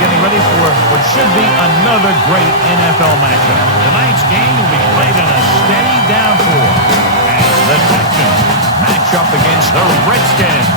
getting ready for what should be another great NFL matchup. Tonight's game will be played in a steady downpour as the Texans match up against the Redskins.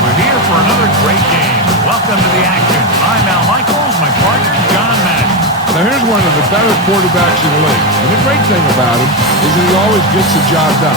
We're here for another great game. Welcome to the action. I'm Al Michaels, my partner, John Madden. Now, here's one of the better quarterbacks in the league. And the great thing about him is that he always gets the job done.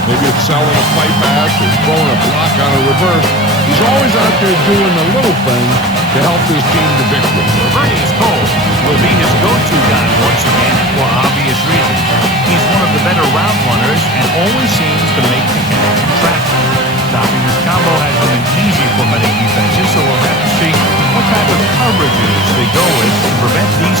Maybe it's selling a play pass or throwing a block on a reverse. He's always out there doing the little things to help his team to victory. Bernie Cole will be his go-to guy once again for obvious reasons. He's one of the better route runners and always seems to make the catch in traffic. Stopping his combo hasn't been easy for many defenses, so we'll have to see what type of coverages they go with to prevent these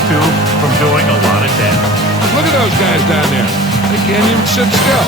two from doing a lot of damage. Look at those guys down there. They can't even sit still.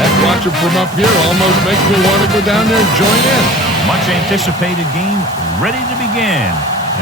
That watcher from up here almost makes me want to go down there and join in. Much anticipated game ready to begin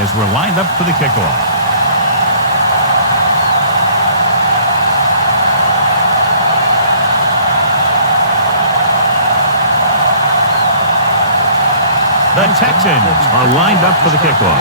as we're lined up for the kickoff. The Texans are lined up for the kickoff.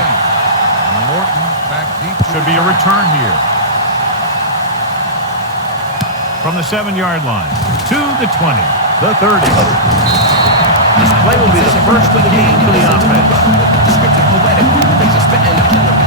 Should be a return here. From the 7-yard line to the 20, the 30. This play will be the first of the game for the offense.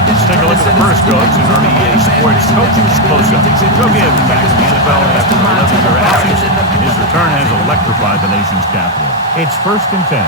Let's take a look at the first coach in our EA Sports coaching close-up. He'll give back to the NFL after 11 absence. His return has electrified the nation's capital. It's 1st and 10.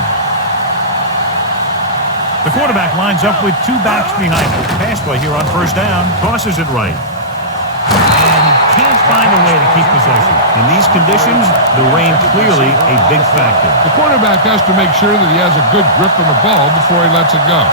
The quarterback lines up with 2 backs behind him. Pass play here on 1st down. Tosses it right. Can't find a way to keep possession. In these conditions, the rain clearly a big factor. The quarterback has to make sure that he has a good grip on the ball before he lets it go.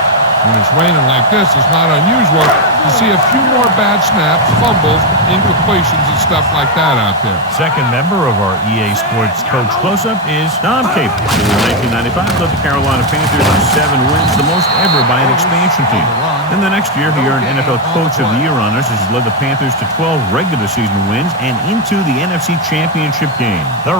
When it's raining like this, it's not unusual to see a few more bad snaps, fumbles, incompletions, and stuff like that out there. Second member of our EA Sports Coach Close-Up is Tom Capel, who in 1995 led the Carolina Panthers to 7 wins, the most ever by an expansion team. Then the next year, he earned NFL Coach of the Year honors as he led the Panthers to 12 regular season wins and into the NFC Championship game. The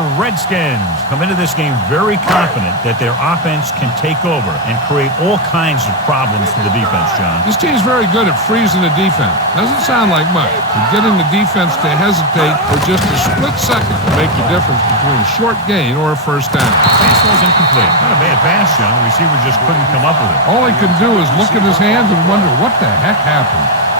Redskins come into this game very confident that their offense can take over and create all kinds of problems for the defense, John. This team's very good at freezing the defense. Doesn't sound like much, but getting the defense to hesitate for just a split second to make the difference between a short gain or a 1st down. Pass was incomplete. Not a bad pass, John. The receiver just couldn't come up with it. All he could do is look at his hands and wonder what the heck happened.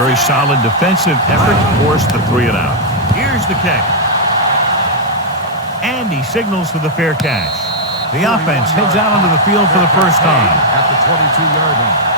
Very solid defensive effort to force the 3 and out. Here's the kick. And he signals for the fair catch. The offense heads out onto the field for the first time. At the 22-yard line.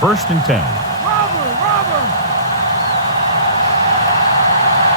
First and 10. Robber!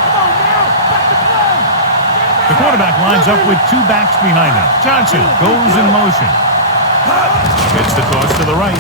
Come on now! Back to play! The quarterback lines up with 2 backs behind him. Johnson goes in motion. Gets the toss to the right.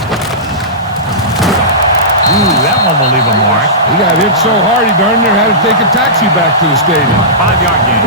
Ooh, that one will leave a mark. He got hit so hard he darn near had to take a taxi back to the stadium. 5-yard gain.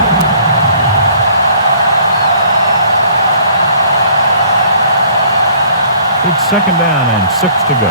It's 2nd down and 6 to go.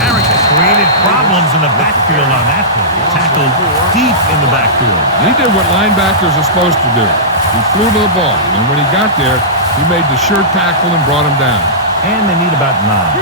Harrington created problems in the backfield on that play. Tackled deep in the backfield. He did what linebackers are supposed to do. He flew to the ball, and when he got there, he made the sure tackle and brought him down. And they need about 9.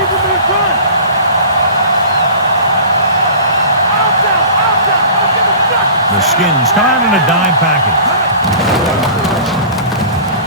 The Skins come out in a dime package.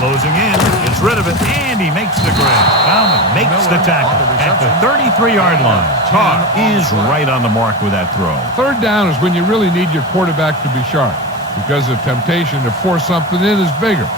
Closing in, gets rid of it, and he makes the grab. Bauman makes the tackle at the 33-yard line. Carr is right on the mark with that throw. 3rd down is when you really need your quarterback to be sharp, because the temptation to force something in is bigger.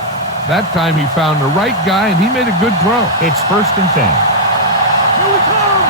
That time he found the right guy, and he made a good throw. It's 1st and 10. Here we come!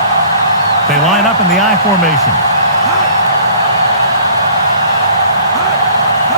They line up in the I formation.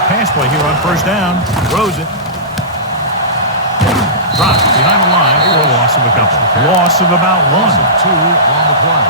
Pass play here on 1st down. Throws it. Dropped behind the line for a loss of a couple. Loss of about 1. Loss of 2 on the play.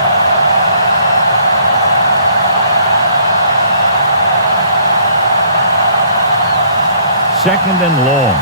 second and long.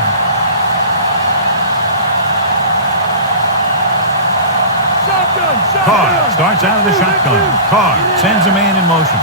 Carr starts out of the shotgun. Carr sends a man in motion.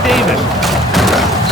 Davis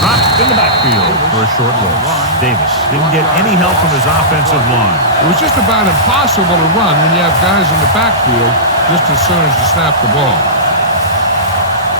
dropped in the backfield for a short loss. Davis didn't get any help from his offensive line. It was just about impossible to run when you have guys in the backfield just as soon as you snap the ball.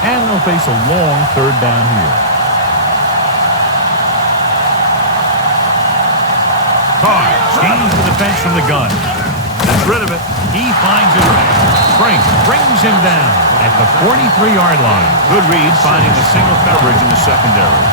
And they'll face a long third down here. Carr schemes the defense from the gun. Gets rid of it. He finds his man. Spring brings him down at the 43-yard line. Good read finding the single coverage in the secondary.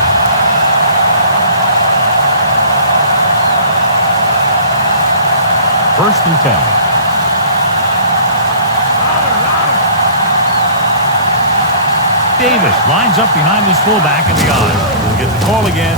First and 10. Davis lines up behind his fullback in the eye. He'll get the call again.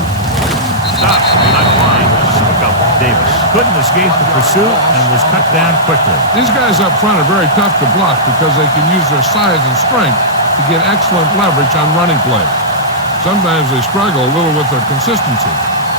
Stop. Not fine. Pick up. Davis couldn't escape the pursuit and was cut down quickly. These guys up front are very tough to block because they can use their size and strength to get excellent leverage on running plays. Sometimes they struggle a little with their consistency,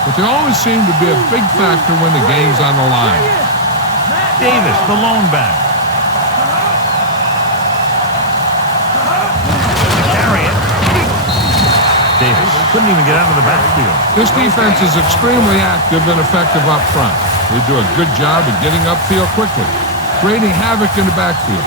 but they always seem to be a big factor when the game's on the line. Davis, the lone back. Carry it. Davis couldn't even get out of the backfield. This defense is extremely active and effective up front. They do a good job of getting upfield quickly, creating havoc in the backfield.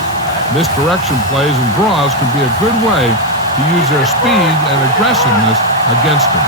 Misdirection plays and draws can be a good way to use their speed and aggressiveness against them.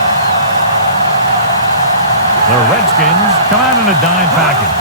The Redskins come out in a dime package.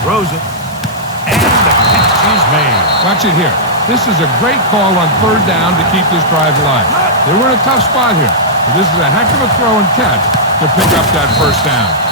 Throws it, and the catch is made. Watch it here. This is a great call on third down to keep this drive alive. They were in a tough spot here, but this is a heck of a throw and catch to pick up that first down.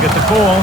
Get the call.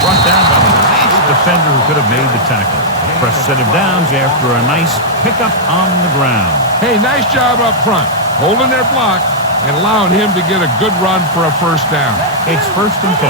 Brought down by the last defender who could have made the tackle. Fresh set of downs after a nice pickup on the ground. Hey, nice job up front, holding their block and allowing him to get a good run for a first down. It's first and 10.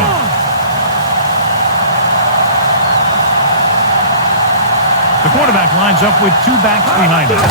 The quarterback lines up with two backs behind him.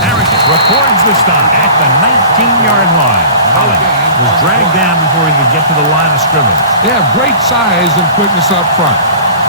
Harrington records the stop at the 19-yard line. Collins was dragged down before he could get to the line of scrimmage. They have great size and quickness up front.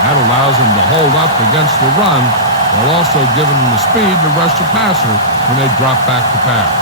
That allows them to hold up against the run while also giving them the speed to rush the passer when they drop back to pass.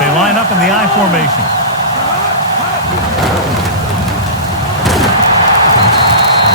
They line up in the I formation.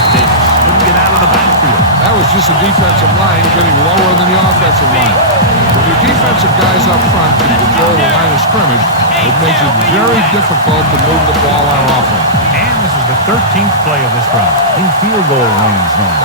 Davis couldn't get out of the backfield. That was just a defensive line getting lower than the offensive line. When your defensive guys up front can control the line of scrimmage, it makes it very difficult to move the ball on offense. And this is the 13th play of this drive. In field goal range now.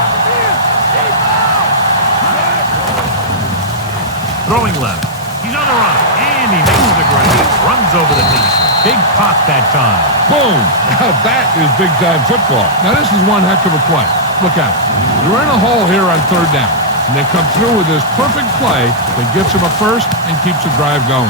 Throwing left. He's on the run. And he makes the grab. Runs over the tackle. Big pop that time. Boom! Now that is big-time football. Now this is one heck of a play. Look at it. They're in a hole here on third down. And they come through with this perfect play that gets them a first and keeps the drive going.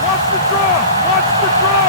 Watch the draw! Watch the draw!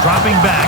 Dropping back.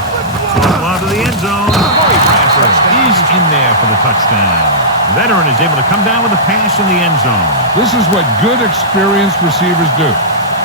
Throw to the end zone. Corey Bradford. He's in there for the touchdown. The veteran is able to come down with a pass in the end zone. This is what good, experienced receivers do.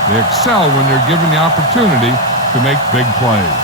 They excel when they're given the opportunity to make big plays.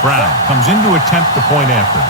Brown comes in to attempt the point after.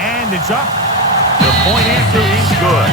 And it's up. The point after is good.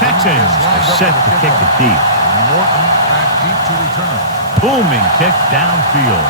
Texans are set to kick it deep. Morton back deep to return. Booming kick downfield.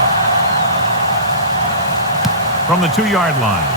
From the 2-yard line.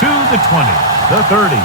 To the 20. The 30.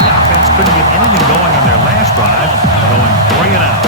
The offense couldn't get anything going on their last drive. Going 3 and out.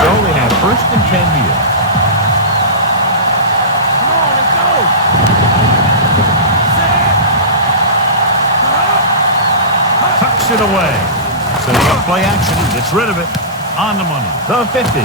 So they have 1st and 10 here. Come on, let's go. Tucks it away. Setting up play action. Gets rid of it. On the money. The 50.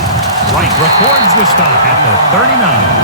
Right. Records the stop at the 39.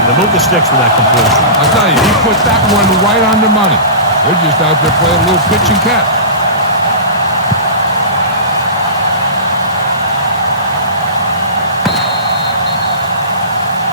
They move the sticks with that completion. I tell you, he put that one right on the money. They're just out there playing a little pitch and catch.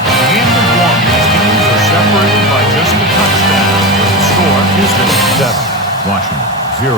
At the end of one, these teams are separated by just a touchdown. The score, Houston 7. Washington 0.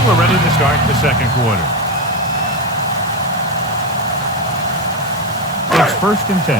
We're ready to start the second quarter. It's 1st and 10.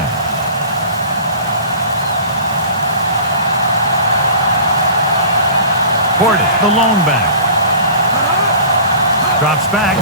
Porter, the lone back. Drops back.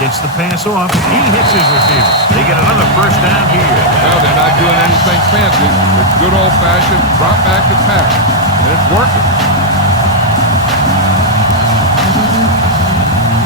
Gets the pass off. He hits his receiver. They get another 1st down here. Well, they're not doing anything fancy. It's good old-fashioned drop back and pass. And it's working.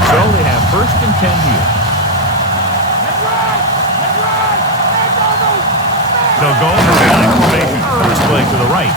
So they have 1st and 10 here. They'll go for the formation. First play to the right.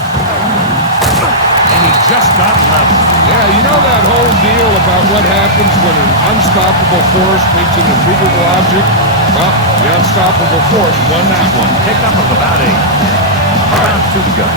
And he just got level. Yeah, you know that whole deal about what happens when an unstoppable force meets an immovable object? Well, the unstoppable force won that one. Pick up of about 8. About 2 to go.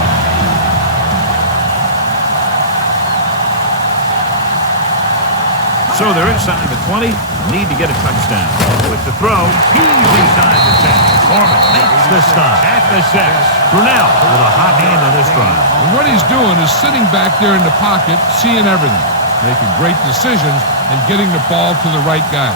So they're inside the 20. Need to get a touchdown. With the throw, he's inside the 10. Foreman makes the stop at the 6. Brunell with a hot hand on this drive. And what he's doing is sitting back there in the pocket, seeing everything, making great decisions, and getting the ball to the right guy.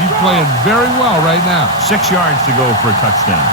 He's playing very well right now. 6 yards to go for a touchdown.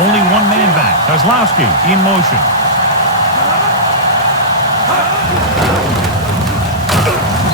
Only one man back. Kozlowski in motion.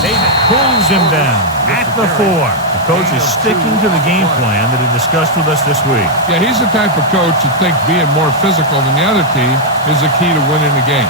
David pulls him down at the 4. The coach is sticking to the game plan that he discussed with us this week. Yeah, he's the type of coach that thinks being more physical than the other team is the key to winning the game.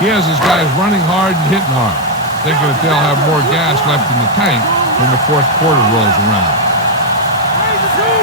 He has his guys running hard and hitting hard, thinking that they'll have more gas left in the tank when the 4th quarter rolls around.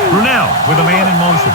Brunell with a man in motion.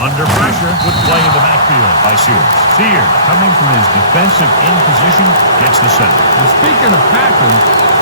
Under pressure with play in the backfield by Sears. Sears, coming from his defensive end position, gets the sack. And speaking of packing,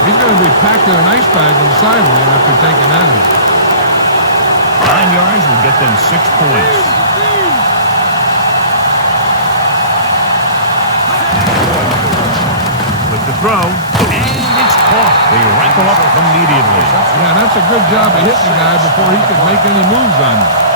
he's going to be packing an ice bag on the sideline after taking that in. 9 yards will get them 6 points. With the throw, and it's caught. They wrangle up immediately. Yeah, that's a good job of hitting the guy before he could make any moves on him.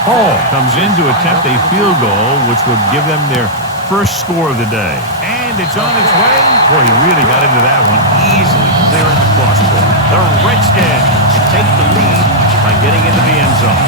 Hall comes in to attempt a field goal, which would give them their first score of the day. And it's on its way. Boy, he really got into that one easily clearing the crossbar. The Redskins take the lead by getting into the end zone.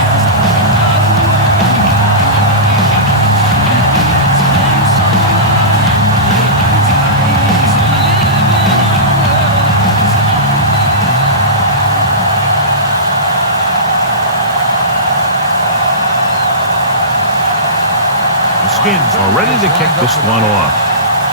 Skins are ready to kick this one off.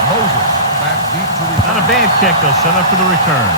Moses back deep to return. Not a bad kick. They'll set up for the return.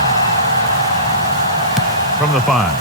From the 5.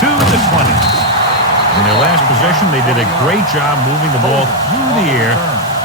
To the 20. In their last possession, they did a great job moving the ball through the air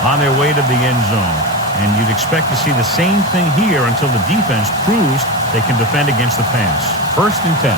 on their way to the end zone. And you'd expect to see the same thing here until the defense proves they can defend against the pass. 1st and 10.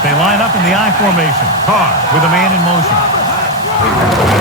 They line up in the I formation. Carr with a man in motion.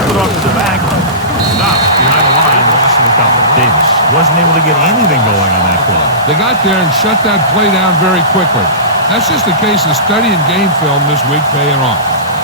Put off to the back. Stop behind the line, lost the cover. Davis wasn't able to get anything going on that play. They got there and shut that play down very quickly. That's just a case of studying game film this week paying off.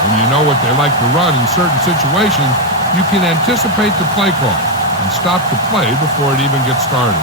When you know what they like to run in certain situations, you can anticipate the play call and stop the play before it even gets started.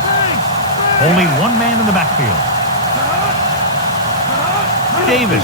Only one man in the backfield. Davis.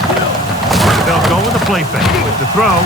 They'll go with the play fake. With the throw.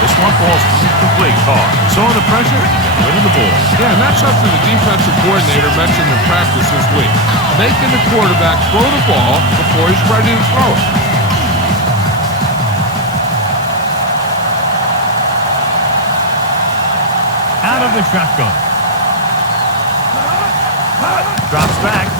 This one falls incomplete. Carr saw the pressure, winning the ball. Yeah, and that's something the defensive coordinator mentioned in practice this week. Making the quarterback throw the ball before he's ready to throw it. Out of the shotgun. Drops back.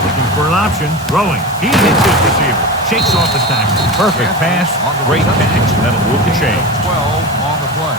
Looking for an option. Throwing. He hits his receiver. Shakes off the tackle. Perfect pass. Great catch. That'll move the chain. 12 on the play.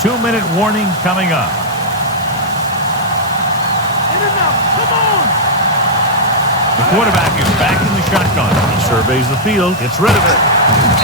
Two-minute warning coming up. In and out. Come on. The quarterback is back in the shotgun. He surveys the field. Gets rid of it.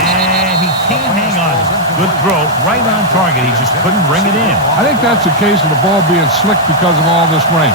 And he can't hang on. Good throw. Right on target. He just couldn't bring it in. I think that's a case of the ball being slick because of all this rain.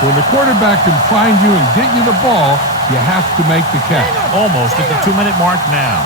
When the quarterback can find you and get you the ball, you have to make the catch. Almost at the 2-minute mark now.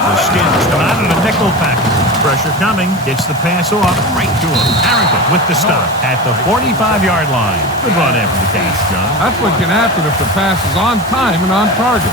The Skins come out in a nickel package. Pressure coming. Gets the pass off. Right to him. Harrington with the stop at the 45-yard line. Good run after the catch, John. That's what can happen if the pass is on time and on target.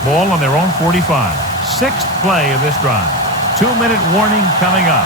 Ball on their own 45. Sixth play of this drive. 2-minute warning coming up.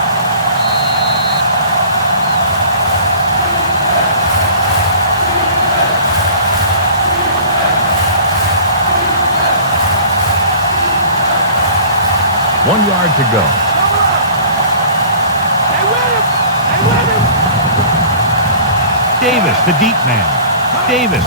One yard to go. They win him. They win him. Davis, the deep man. Davis.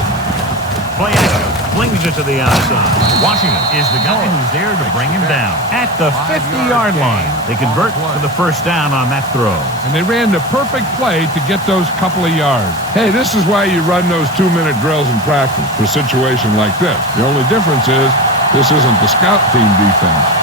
Play action. Flings it to the outside. Washington is the guy who's there to bring him down. At the 50-yard line. They convert for the first down on that throw. And they ran the perfect play to get those couple of yards. Hey, this is why you run those 2-minute drills in practice for a situation like this. The only difference is this isn't the scout team defense.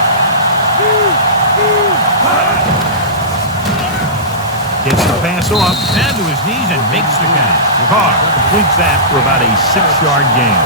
Gets the pass off, down to his knees, and makes the catch. Carr completes that for about a 6-yard gain.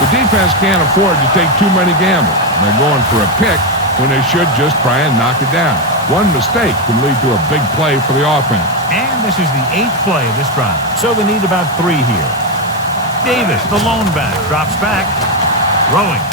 The defense can't afford to take too many gambles. They're going for a pick when they should just try and knock it down. One mistake can lead to a big play for the offense. And this is the 8th play of this drive, so they need about 3 here. Davis, the lone back, drops back, throwing.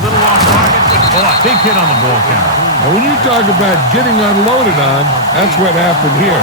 Little off target, but caught. Big hit on the ball carrier. And when you talk about getting unloaded on, that's what happened here.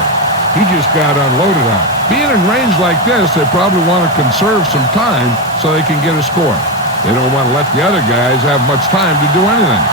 He just got unloaded on. Being in range like this, they probably want to conserve some time so they can get a score. They don't want to let the other guys have much time to do anything.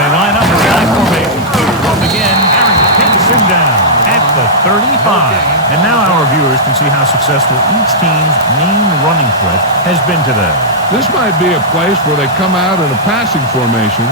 They line up in the I formation. Once again, Harrington takes him down at the 35. And now our viewers can see how successful each team's main running threat has been today. This might be a place where they come out in a passing formation,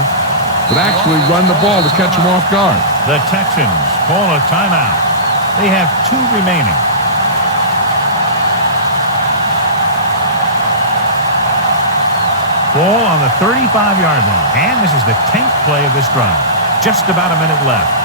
but actually run the ball to catch them off guard. The Texans call a timeout. They have 2 remaining. Ball on the 35-yard line. And this is the 10th play of this drive. Just about a minute left.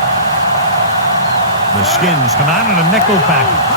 The Skins come out in a nickel package.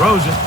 Throws it.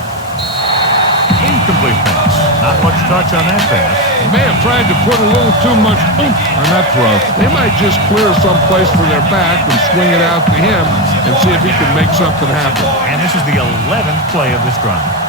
Incomplete pass. Not much touch on that pass. They may have tried to put a little too much oomph on that throw. They might just clear some place for their back and swing it out to him and see if he can make something happen. And this is the 11th play of this drive.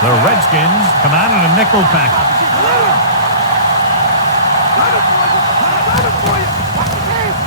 The Redskins come out in a nickel package.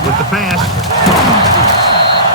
With the pass.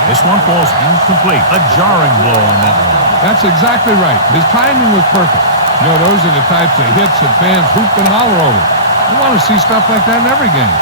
This one falls incomplete. A jarring blow on that one. That's exactly right. His timing was perfect. You know, those are the types of hits that fans hoop and holler over. You want to see stuff like that in every game.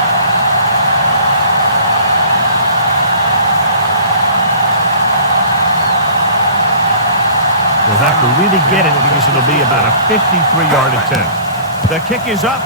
They'll have to really get it because it'll be about a 53-yard attempt. The kick is up.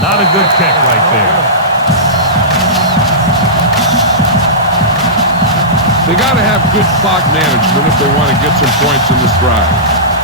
Not a good kick right there. They got to have good clock management if they want to get some points in this drive.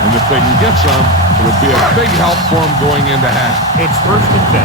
And if they can get some, it'll be a big help for them going into half. It's 1st and 10.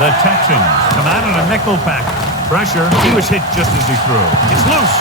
The Texans come out in a nickel package. Pressure. He was hit just as he threw. It's loose.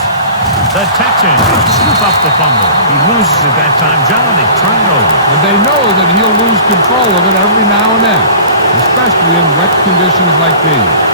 The Texans scoop up the fumble. He loses at that time. John, they turn it over. And they know that he'll lose control of it every now and then, especially in wet conditions like these.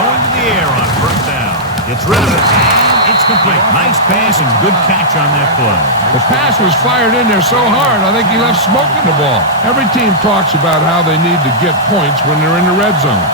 Going to the air on 1st down. It's rid of it. And it's complete. Nice pass and good catch on that play. The pass was fired in there so hard, I think he left smoke in the ball. Every team talks about how they need to get points when they're in the red zone.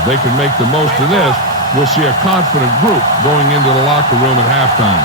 If they can make the most of this, we'll see a confident group going into the locker room at halftime.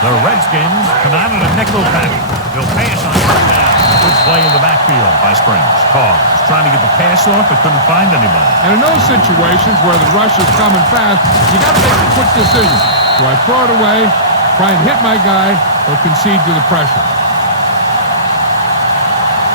The Redskins come out in a nickel package. They'll pass on 1st down. Good play in the backfield by Springs. Carr trying to get the pass off, but couldn't find anybody. And in those situations where the rush is coming fast, you got to make a quick decision. Do I throw it away, try and hit my guy, or concede to the pressure?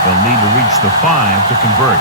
They'll need to reach the 5 to convert.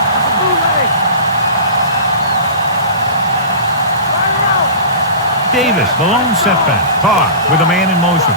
Davis, the lone setback. Carr with a man in motion.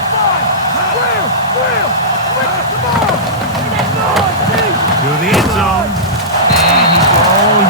To the end zone. And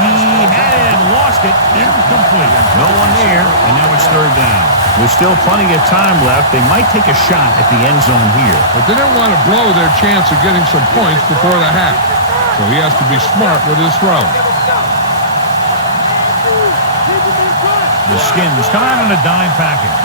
he had it and lost it. Incomplete. No one there, and now it's 3rd down. There's still plenty of time left. They might take a shot at the end zone here. But they didn't want to blow their chance of getting some points before the half. So he has to be smart with his throw. The Skins come out in a dime package.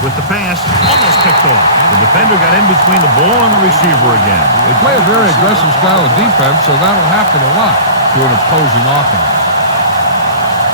With the pass, almost picked off. The defender got in between the ball and the receiver again. They play a very aggressive style of defense, so that'll happen a lot to an opposing offense.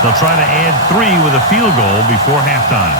They'll try to add 3 with a field goal before halftime.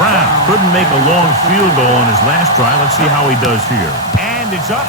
Brown couldn't make a long field goal on his last try. Let's see how he does here. And it's up.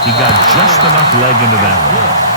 He got just enough leg into that one.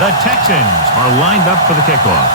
The Texans are lined up for the kickoff.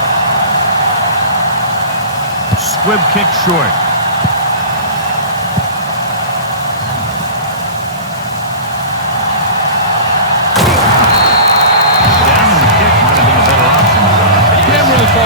Squib kick short.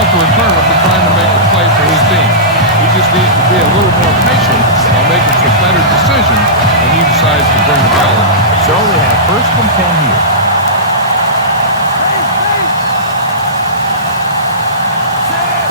To return if they're trying to make a play for his team. He just needs to be a little more patient while making some better decisions when he decides to bring the ball in. So they have 1st and 10 here.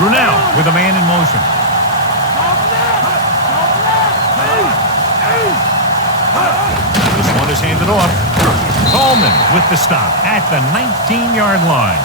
Brunel with a man in motion. This one is handed off. Coleman with the stop at the 19-yard line.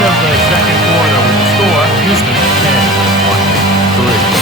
Of the second quarter with the score, Houston 10-3.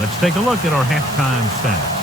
Let's take a look at our halftime stats.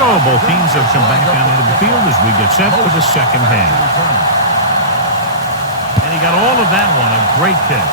So both teams have come back down into the field as we get set for the second half. And he got all of that one, a great catch.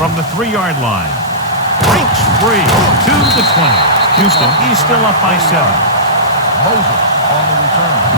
From the 3-yard line. Breaks free to the 20. Houston, he's still up by 7. Moses on the return.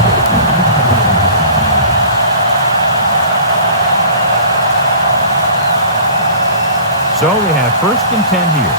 So they have 1st and 10 here.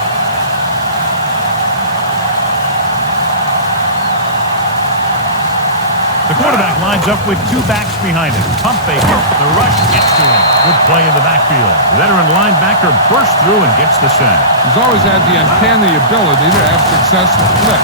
The quarterback lines up with 2 backs behind him. Pump fake. The rush gets to him. Good play in the backfield. The veteran linebacker bursts through and gets the sack. He's always had the uncanny ability to have success in split,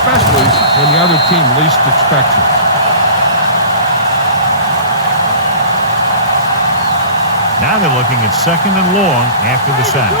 especially when the other team least expects it. Now they're looking at 2nd and long after the sack.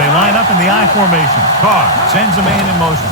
They line up in the I formation. Carr sends a man in motion.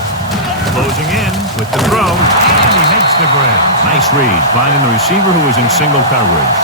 Closing in with the throw, and he makes the grab. Nice read, finding the receiver who was in single coverage.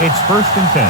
It's 1st and 10.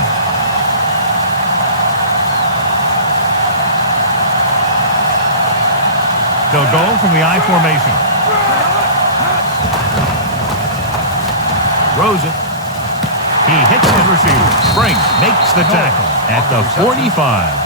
They'll go from the I formation. Throws it. He hits his receiver. Spring makes the tackle at the 45.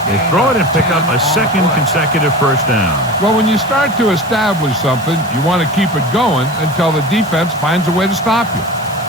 They throw it and pick up a 2nd consecutive 1st down. Well, when you start to establish something, you want to keep it going until the defense finds a way to stop you.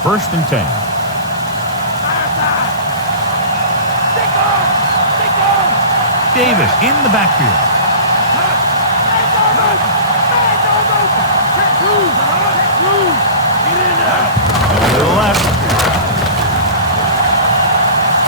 1st and 10. Davis in the backfield. To the left.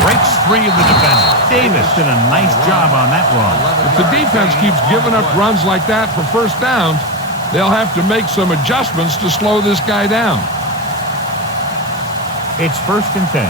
Breaks 3 of the defenders. Davis did a nice job on that run. If the defense keeps giving up runs like that for 1st downs, they'll have to make some adjustments to slow this guy down. It's 1st and 10.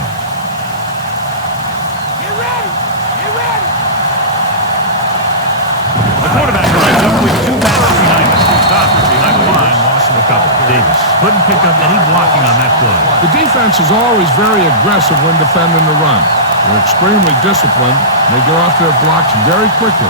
The quarterback lines up with 2 backs behind him. Stoppers behind the line, lost him a couple. Davis couldn't pick up any blocking on that play. The defense is always very aggressive when defending the run. They're extremely disciplined. They get off their blocks very quickly.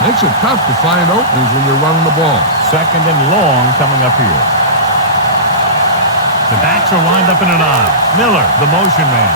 Makes it tough to find openings when you're running the ball. 2nd and long coming up here. The backs are lined up in an I. Miller, the motion man.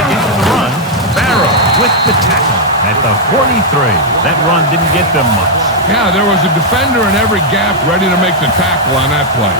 Against the run. Barrow with the tackle at the 43. That run didn't get them much. Yeah, there was a defender in every gap ready to make the tackle on that play.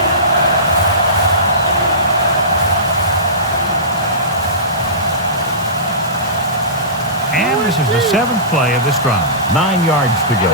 And this is the 7th play of this drive. 9 yards to go.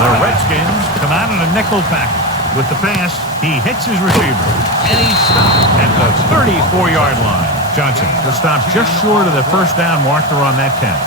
The Redskins come out in a nickel package. With the pass, he hits his receiver. And he's stopped at the 34-yard line. Johnson will stop just short of the 1st down marker on that catch.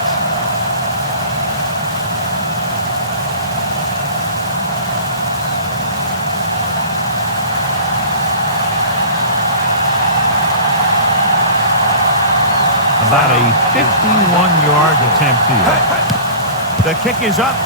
About a 51-yard attempt here. The kick is up.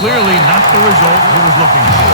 Clearly not the result he was looking for.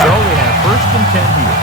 So they have 1st and 10 here.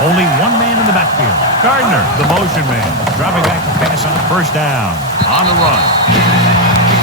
Only 1 man in the backfield. Gardner, the motion man, dropping back to pass on 1st down. On the run.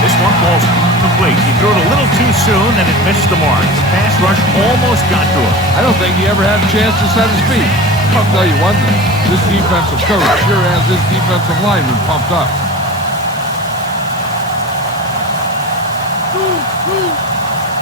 This one falls incomplete. He threw it a little too soon, and it missed the mark. Pass rush almost got to him. I don't think he ever had a chance to set his feet. I'll tell you one thing. This defensive coach sure has this defensive lineman pumped up.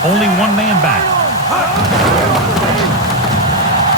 Only 1 man back.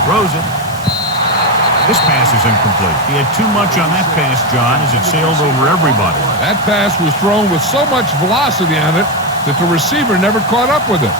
Throws it. This pass is incomplete. He had too much on that pass, John, as it sailed over everybody. That pass was thrown with so much velocity on it that the receiver never caught up with it.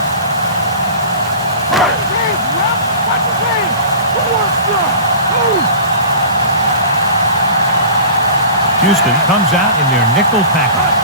Houston comes out in their nickel package.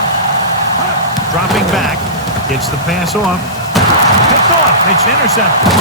Dropping back, gets the pass off. Picked off. It's intercepted.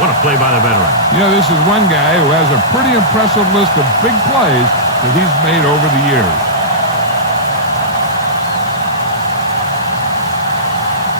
What a play by the veteran. You know, this is one guy who has a pretty impressive list of big plays that he's made over the years.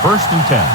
1st and 10.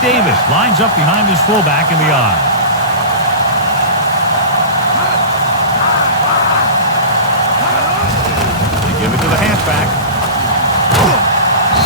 Davis lines up behind his fullback in the I.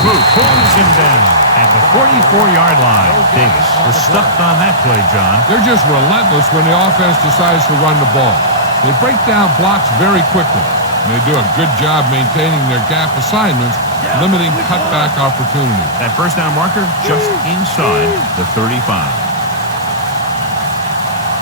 Smooth pulls him down at the 44-yard line. Davis was stuck on that play, John. They're just relentless when the offense decides to run the ball. They break down blocks very quickly, and they do a good job maintaining their gap assignments, limiting cutback opportunities. That first down marker just inside the 35.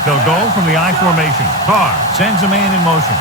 They'll go from the I formation. Carr sends a man in motion.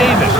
Davis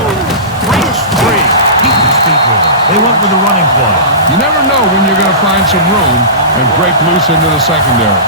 breaks free. Keeps his feet with it. They went with the running play. You never know when you're going to find some room and break loose into the secondary.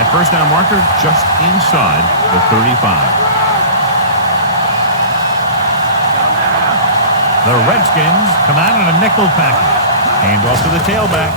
That first down marker just inside the 35. The Redskins come out in a nickel package. Hand off to the tailback.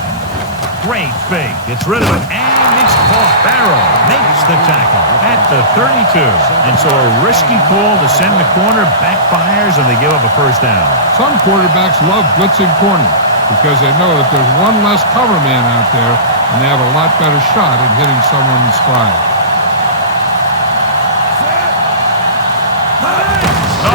Great fake. Gets rid of it, and it's caught. Barrow makes the tackle at the 32. And so a risky call to send the corner backfires, and they give up a first down. Some quarterbacks love blitzing corners because they know that there's one less cover man out there, and they have a lot better shot at hitting someone in stride.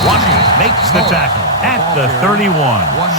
Washington makes the tackle at the 31.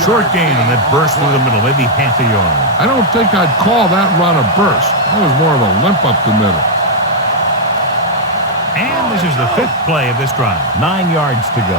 Short gain, and that burst through the middle, maybe half a yard. I don't think I'd call that run a burst. That was more of a limp up the middle. And this is the fifth play of this drive. 9 yards to go.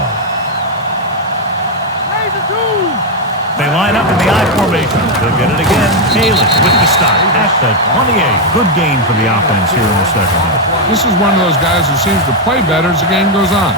They line up in the I formation. They'll get it again. Haley with the stop at the 28. Good gain for the offense here in the second half. This is one of those guys who seems to play better as the game goes on.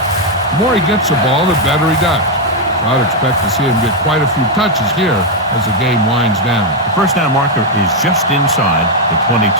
The more he gets the ball, the better he does. So I'd expect to see him get quite a few touches here as the game winds down. The first down marker is just inside the 22.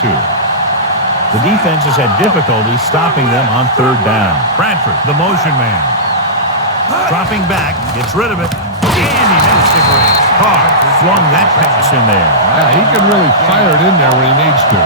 The defense has had difficulty stopping them on third down. Bradford, the motion man. Dropping back, gets rid of it. And he makes the grab. Carr flung that pass in there. Yeah, he can really fire it in there when he needs to.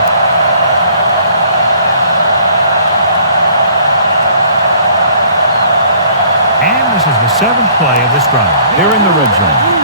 And this is the seventh play of this drive. They're in the red zone.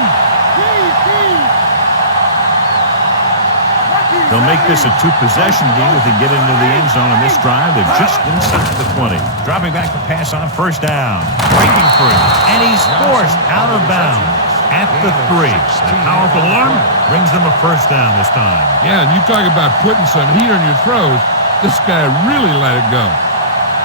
They'll make this a two-possession game if they get into the end zone on this drive. They're just inside the 20. Dropping back to pass on first down. Breaking free. And he's forced out of bounds at the 3. A powerful arm brings them a first down this time. Yeah, and you talk about putting some heat on your throws. This guy really let it go.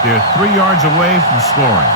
They're 3 yards away from scoring.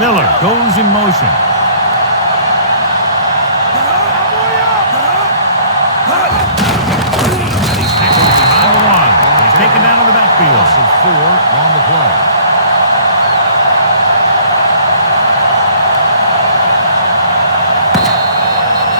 Miller goes in motion. He's tackled behind the line. He's taken down in the backfield. 4 on the play.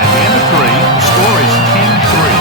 At the end of 3, the score is 10-3.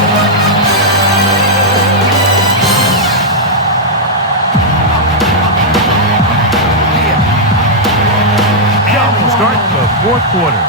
And we'll start the fourth quarter.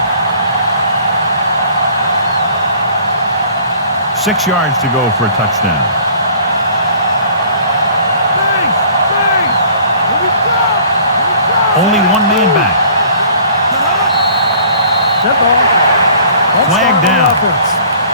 6 yards to go for a touchdown. Only one man back. Flag down.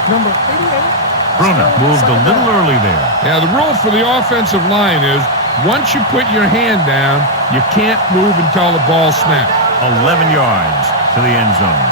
Number 88. Bruner moved a little early there. Yeah, the rule for the offensive line is once you put your hand down, you can't move until the ball snaps. 11 yards to the end zone.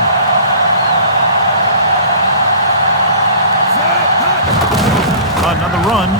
Another run.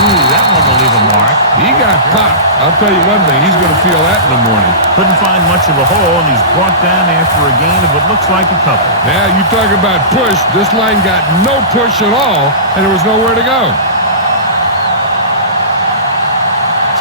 Ooh, that one will leave a mark. He got caught. I'll tell you one thing, he's going to feel that in the morning. Couldn't find much of a hole, and he's brought down after a gain of what looks like a couple. Yeah, you talk about push. This line got no push at all, and there was nowhere to go.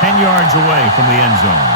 10 yards away from the end zone.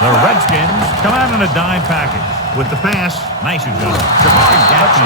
The Redskins come out in a dime package. With the pass, nice adjustment. Jamar Jackson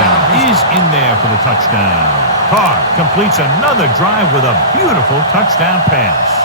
is in there for the touchdown. Carr completes another drive with a beautiful touchdown pass.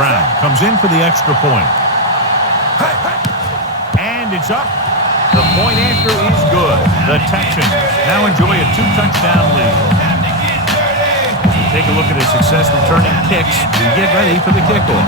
Brown comes in for the extra point. And it's up. The point after is good. The Texans now enjoy a 2-touchdown lead. As we take a look at his success returning kicks, we get ready for the kickoff.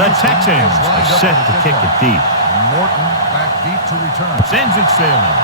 The Texans are set to kick it deep. Morton back deep to return. Sends it sailing.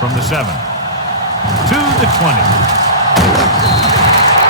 From the 7 to the 20.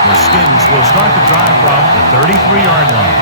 The Skins will start the drive from the 33-yard line.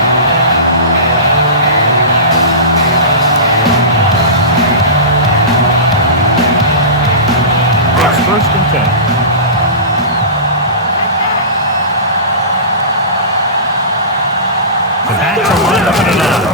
It's 1st and 10. The backs are lined up in a line.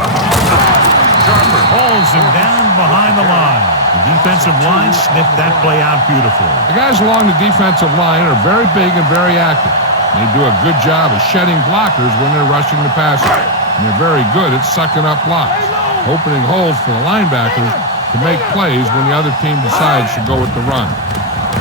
Sharper holds him down behind the line. The defensive line sniffed that play out beautifully. The guys along the defensive line are very big and very active. They do a good job of shedding blockers when they're rushing the passer. And they're very good at sucking up blocks, opening holes for the linebackers to make plays when the other team decides to go with the run.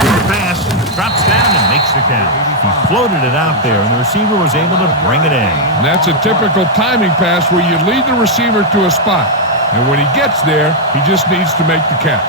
The pass drops down and makes the count. He floated it out there, and the receiver was able to bring it in. And that's a typical timing pass where you lead the receiver to a spot. And when he gets there, he just needs to make the catch.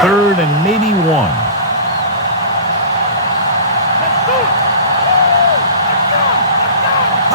3rd and maybe 1.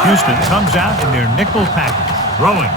Houston comes out in their nickel package. Throwing.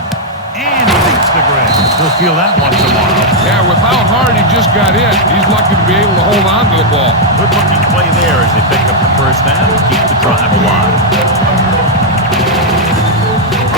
And he makes the grab. We'll feel that one tomorrow. Yeah, with how hard he just got hit, he's lucky to be able to hold on to the ball. Good looking play there as they pick up the first down and keep the drive alive.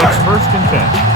It's 1st and 10.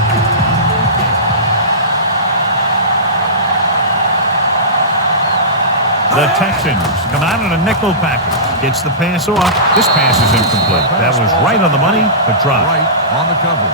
The Texans come out in a nickel package. Gets the pass off. This pass is incomplete. That was right on the money, but dropped. Right on the coverage.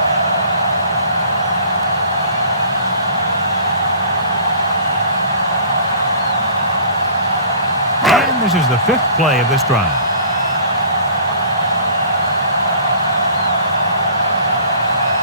And this is the 5th play of this drive.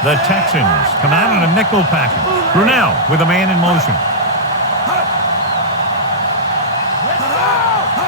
The Texans come out in a nickel package. Brunell with a man in motion.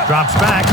Drops back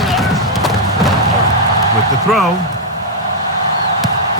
with the throw.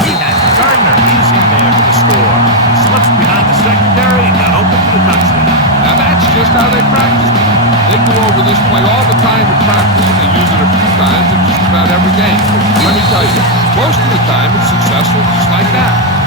He has Gardner. He's in there for the score. Slips behind the secondary and got open for the touchdown. Now that's just how they practice it. They go over this play all the time in practice, and they use it a few times in just about every game. Let me tell you, most of the time it's successful just like that.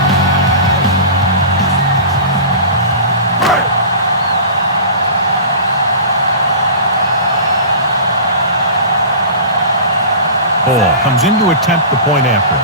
Ball comes in to attempt the point after.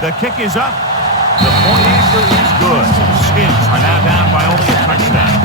The kick is up. The point after is good. The Skins are now down by only a touchdown.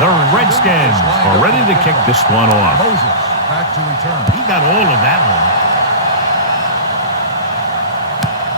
The Redskins are ready to kick this one off. Moses back to return. He got all of that one.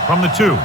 From the 2.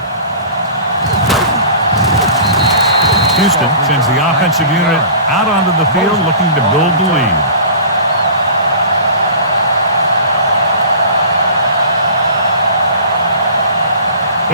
Houston sends the offensive unit out onto the field looking to build the lead.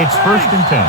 It's 1st and 10.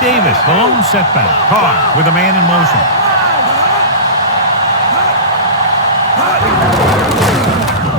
Davis, the lone setback. Carr with a man in motion.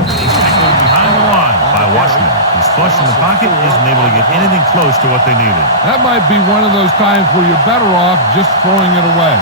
He's tackled behind the line by Washington. He's flush in the pocket, isn't able to get anything close to what they needed. That might be one of those times where you're better off just throwing it away.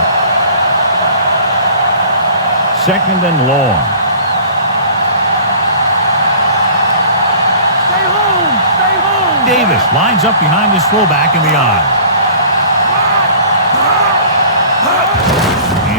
2nd and long. Stay home! Stay home! Davis lines up behind his fullback in the eye.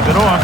It off.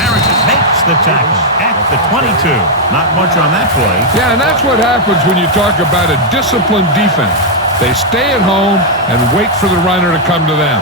Harrington makes the tackle at the 22. Not much on that play. Yeah, and that's what happens when you talk about a disciplined defense. They stay at home and wait for the runner to come to them.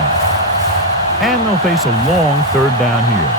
And they'll face a long third down here.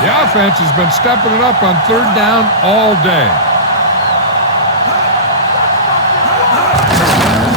The offense has been stepping it up on third down all day.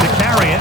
To carry it,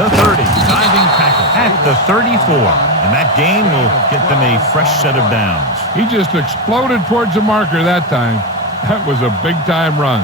the 30, diving tackle at the 34. And that gain will get them a fresh set of downs. He just exploded towards the marker that time. That was a big-time run.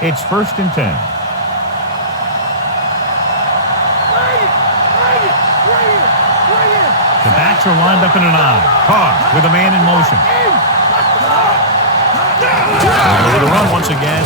It's 1st and 10. The backs are lined up in an I. Carr with a man in motion. They'll go to the run once again.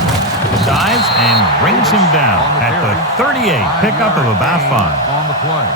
Dives and brings him down at the 38. Pickup of about 5. On the play.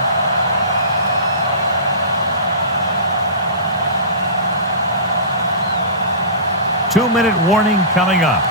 Two-minute warning coming up.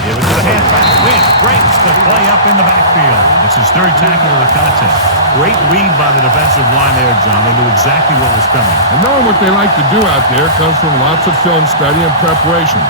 Give it to the halfback. Win breaks the play up in the backfield. It's his 3rd tackle of the contest. Great read by the defensive line there, John. They knew exactly what was coming. And knowing what they like to do out there comes from lots of film study and preparation.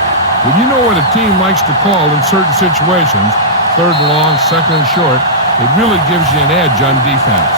When you know what a team likes to call in certain situations, 3rd and long, 2nd and short, it really gives you an edge on defense.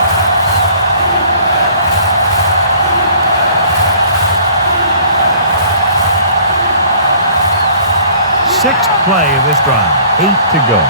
Sixth play of this drive. 8 to go.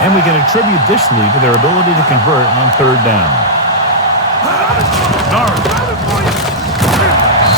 And we can attribute this lead to their ability to convert on 3rd down.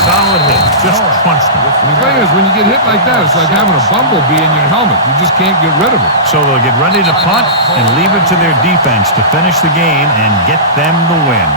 Solid hit. Just crunched him. And the thing is, when you get hit like that, it's like having a bumblebee in your helmet. You just can't get rid of it. So they'll get ready to punt and leave it to their defense to finish the game and get them the win.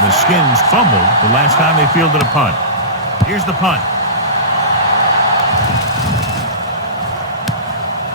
The Skins fumbled the last time they fielded a punt. Here's the punt.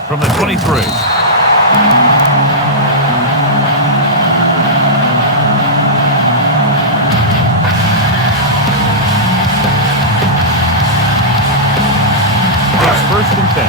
From the 23. It's 1st and 10.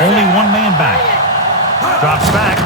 Only one man back. Drops back.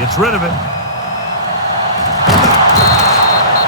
Gets rid of it.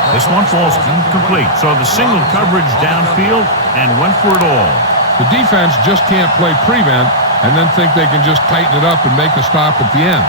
This one falls incomplete. So the single coverage downfield and went for it all. The defense just can't play prevent and then think they can just tighten it up and make a stop at the end.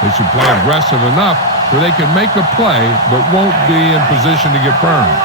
They should play aggressive enough where they can make a play but won't be in position to get burned.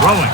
Throwing.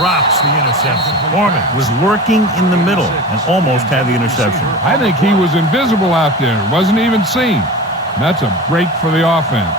Drops the interception. Foreman was lurking in the middle and almost had the interception. I think he was invisible out there. Wasn't even seen. And that's a break for the offense.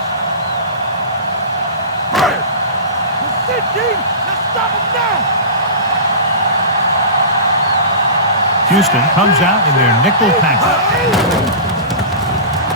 Houston comes out in their nickel tackle.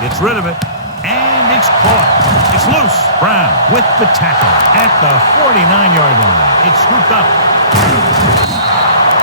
Gets rid of it. And it's caught. It's loose. Brown with the tackle at the 49-yard line. It's scooped up.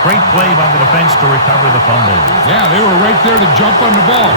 Great play by the defense to recover the fumble. Yeah, they were right there to jump on the ball.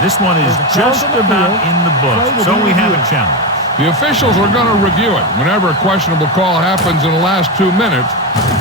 This one is just about in the books, so we have a challenge. The officials are going to review it. Whenever a questionable call happens in the last 2 minutes,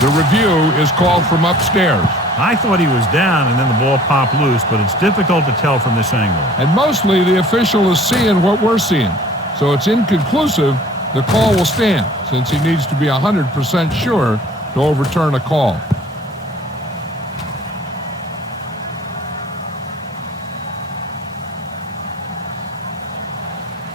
the review is called from upstairs. I thought he was down and then the ball popped loose, but it's difficult to tell from this angle. And mostly the official is seeing what we're seeing. So it's inconclusive. The call will stand since he needs to be 100% sure to overturn a call.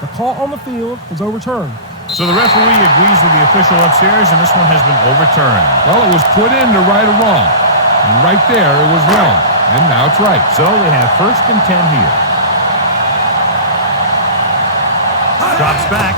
The call on the field is overturned. So the referee agrees with the official upstairs, and this one has been overturned. Well, it was put in to right a wrong. And right there, it was wrong. And now it's right. So they have 1st and 10 here. Drops back.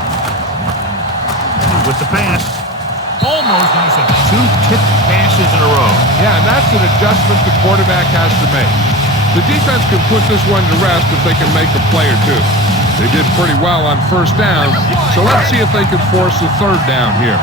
With the pass. Almost nice. 2 tipped passes in a row. Yeah, and that's an adjustment the quarterback has to make. The defense can put this one to rest if they can make a play or two. They did pretty well on first down, so let's see if they can force a third down here.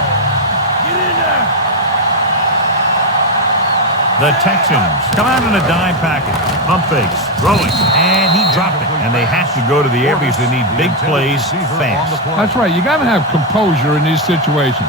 The Texans come out in a dime package. Pump fakes, throwing, and he dropped it. And they have to go to the air because they need big plays fast. That's right. You got to have composure in these situations.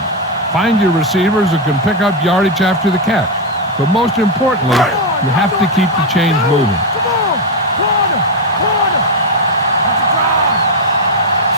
Find your receivers who can pick up yardage after the catch. But most importantly, you have to keep the chains moving.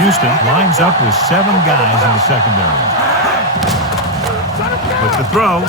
Houston lines up with 7 guys in the secondary. With the throw.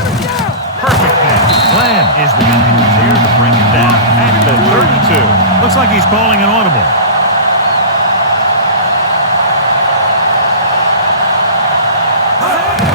Perfect pass. Glenn is the guy who's here to bring it down at the 32. Looks like he's calling an audible.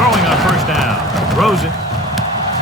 Throwing on first down. Throws it.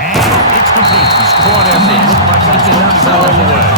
And it's complete. He's caught after it looked like he was going to go all the way.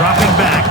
Dropping back.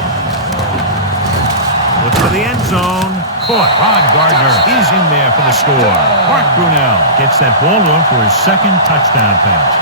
Look for the end zone. Caught. Ron Gardner is in there for the score. Mark Brunell gets that ball to him for his second touchdown pass.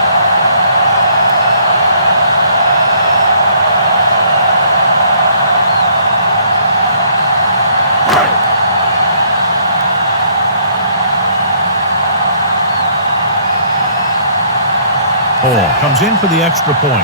Ball comes in for the extra point.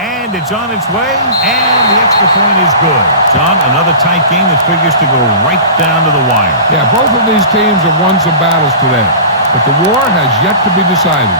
And it's on its way, and the extra point is good. John, another tight game that figures to go right down to the wire. Yeah, both of these teams have won some battles today, but the war has yet to be decided.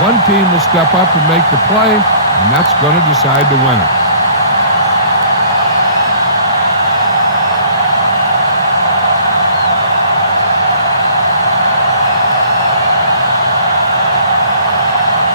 One team will step up and make the play, and that's going to decide the winner.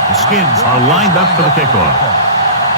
The Skins are lined up for the kickoff.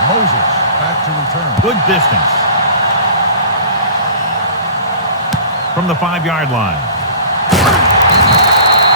Moses back to return. Good distance. From the 5-yard line.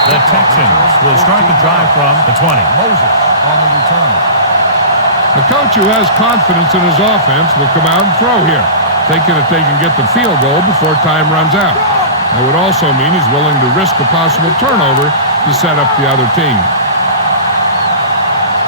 The Texans will start the drive from the 20. Moses on the return. A coach who has confidence in his offense will come out and throw here, thinking that they can get the field goal before time runs out. That would also mean he's willing to risk a possible turnover to set up the other team.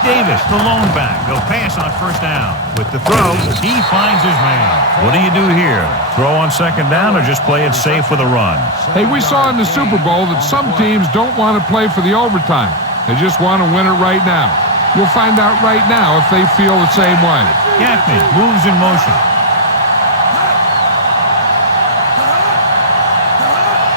Davis, the lone back. He'll pass on first down. With the throw, he finds his man. What do you do here? Throw on second down or just play it safe with a run? Hey, we saw in the Super Bowl that some teams don't want to play for the overtime. They just want to win it right now. You'll find out right now if they feel the same way. Gaffney moves in motion.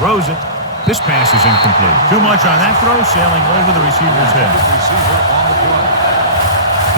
Throws it. This pass is incomplete. Too much on that throw, sailing over the receiver's head.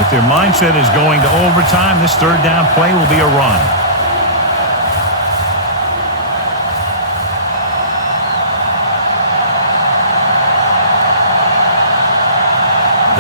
If their mindset is going to overtime, this third down play will be a run.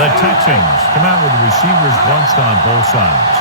The Texans come out with the receivers bunched on both sides.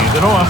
Hand it off.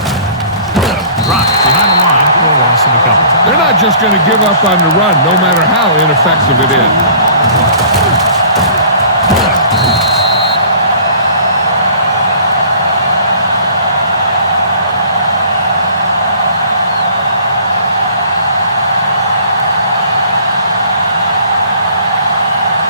Drop behind the line for a loss in a couple. They're not just going to give up on the run, no matter how ineffective it is.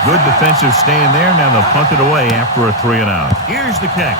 Good defensive stand there. Now they'll punt it away after a 3-and-out. Here's the kick.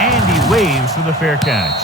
And he waves for the fair catch.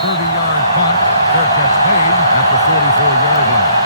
30-yard punt. Fair catch made at the 44-yard line.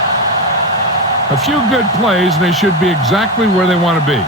A few good plays, and they should be exactly where they want to be.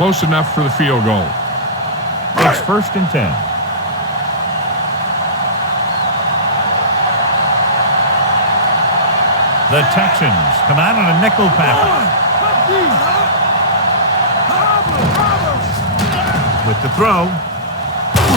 Close enough for the field goal. It's 1st and 10. The Texans come out on a nickel package. With the throw,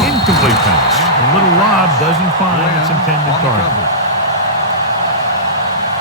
incomplete pass. The little lob doesn't find its intended target.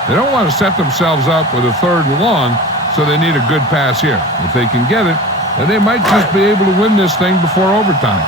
They don't want to set themselves up with a 3rd and long, so they need a good pass here. If they can get it, then they might just be able to win this thing before overtime.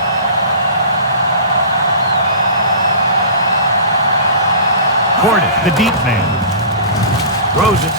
Gordon, the deep man, throws it,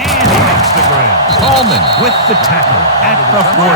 and And he makes the grab. Coleman with the tackle at the 40.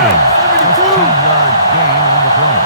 15-yard gain on the play.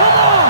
Come on!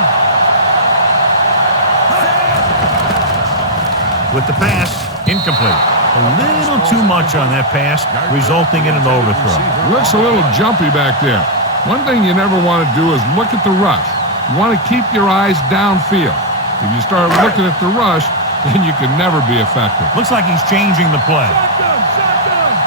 With the pass, incomplete. A little too much on that pass, resulting in an overthrow. Looks a little jumpy back there. One thing you never want to do is look at the rush. You want to keep your eyes downfield. If you start looking at the rush, then you can never be effective. Looks like he's changing the play. Shotgun!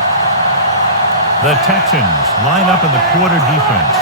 The Texans line up in the quarter defense.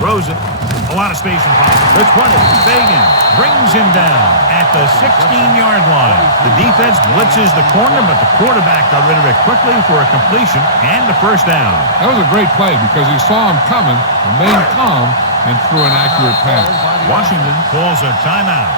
Throws it. A lot of space in pocket. The 20. Fagan brings him down at the 16-yard line. The defense blitzes the corner, but the quarterback got rid of it quickly for a completion and the first down. That was a great play because he saw him coming, remained calm, and threw an accurate pass. Washington calls a timeout.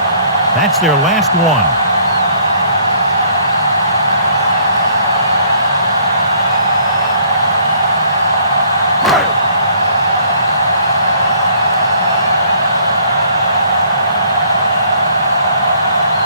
That's their last one.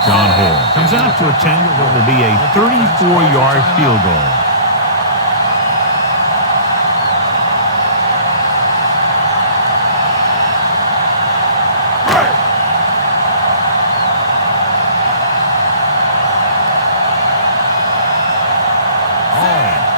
John Hall comes out to attempt what will be a 34-yard field goal.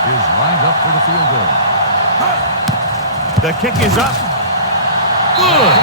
Is lined up for the field goal. The kick is up. Good.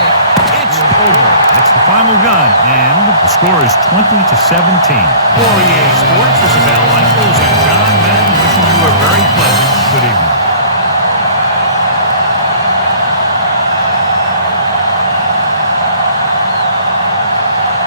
It's over. That's the final gun, and the score is 20-17. For EA Sports, this is Al Michaels and John Madden wishing you a very pleasant good evening.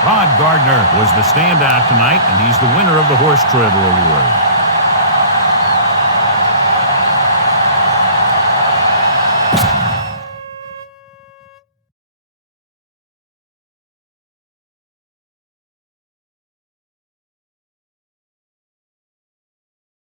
Rod Gardner was the standout tonight, and he's the winner of the Horse Trader Award.